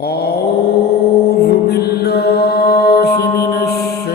أعوذ بالله من الشيطان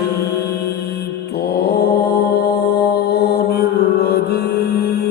الرجيم.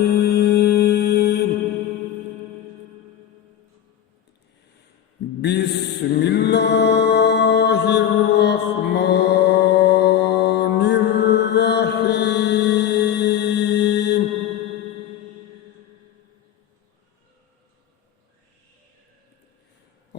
بسم الله الرحمن الرحيم.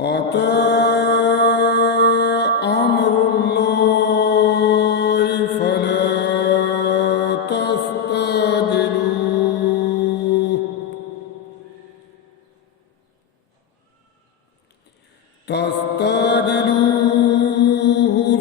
أتى أمر الله فلا تستعجلوه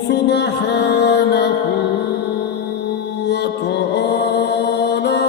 سبحانه وتعالى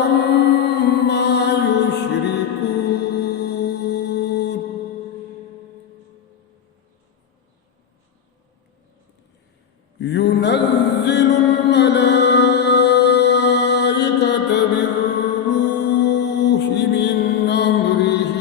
عما يشركون. ينزل الملائكة بالروح من أمره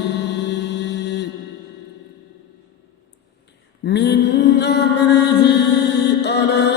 على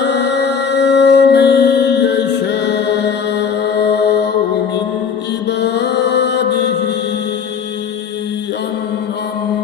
من يشاء من عباده أن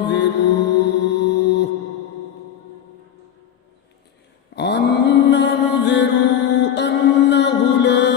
أنذروا أنه لا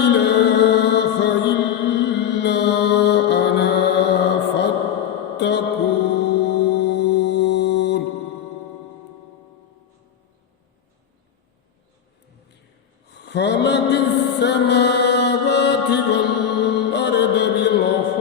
إله إلا أنا فاتقون. خلق السماوات والأرض بالحق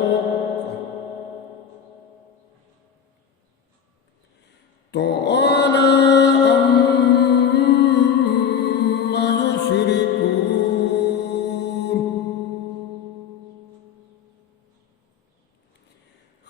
تعالى عما يشركون.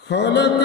خلق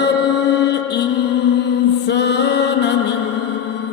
الإنسان من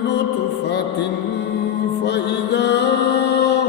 نطفة فإذا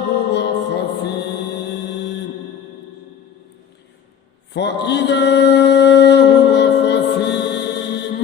هو خصيم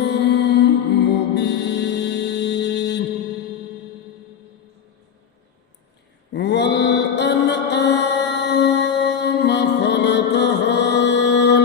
مبين. والأنعام خلقها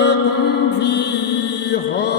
لكم فيها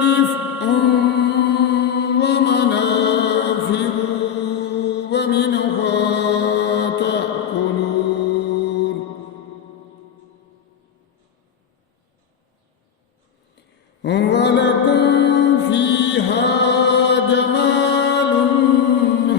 دفء ومنافع ومنها تأكلون. ولكم فيها جمال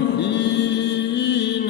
حين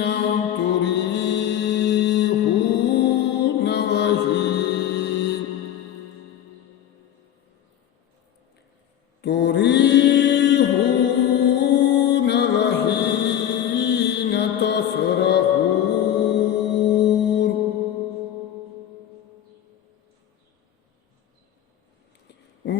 تريحون وحين تسرحون.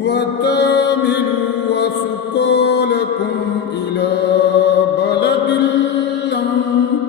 وتحملوا أثقالكم إلى بلد لم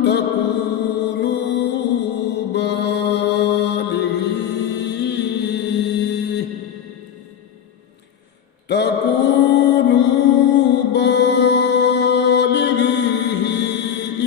تكونوا بالغيه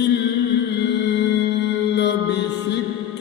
إلا بشق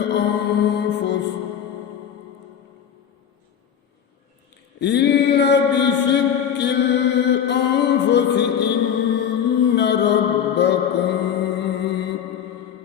الأنفس إن ربكم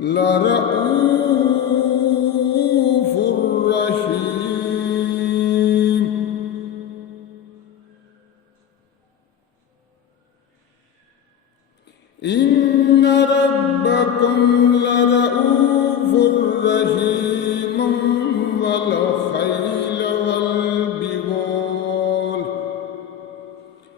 لرؤوف رحيم. إن ربكم لرؤوف رحيم.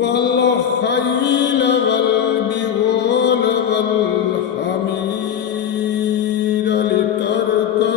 والخيل والبغال والحمير لتركبوها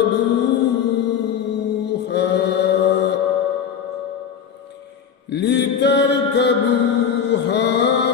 لتركبوها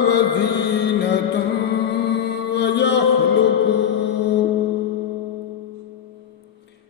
وزينة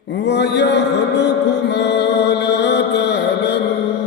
ويخلق ما لا تعلمون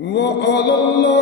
وعلى الله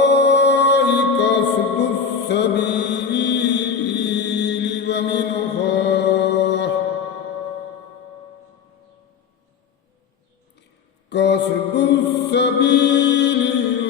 قصد السبيل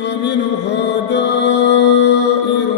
ومنها دائر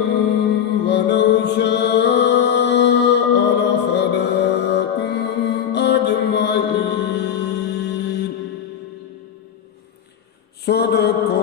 ولو شاء لهداكم أجمعين صدق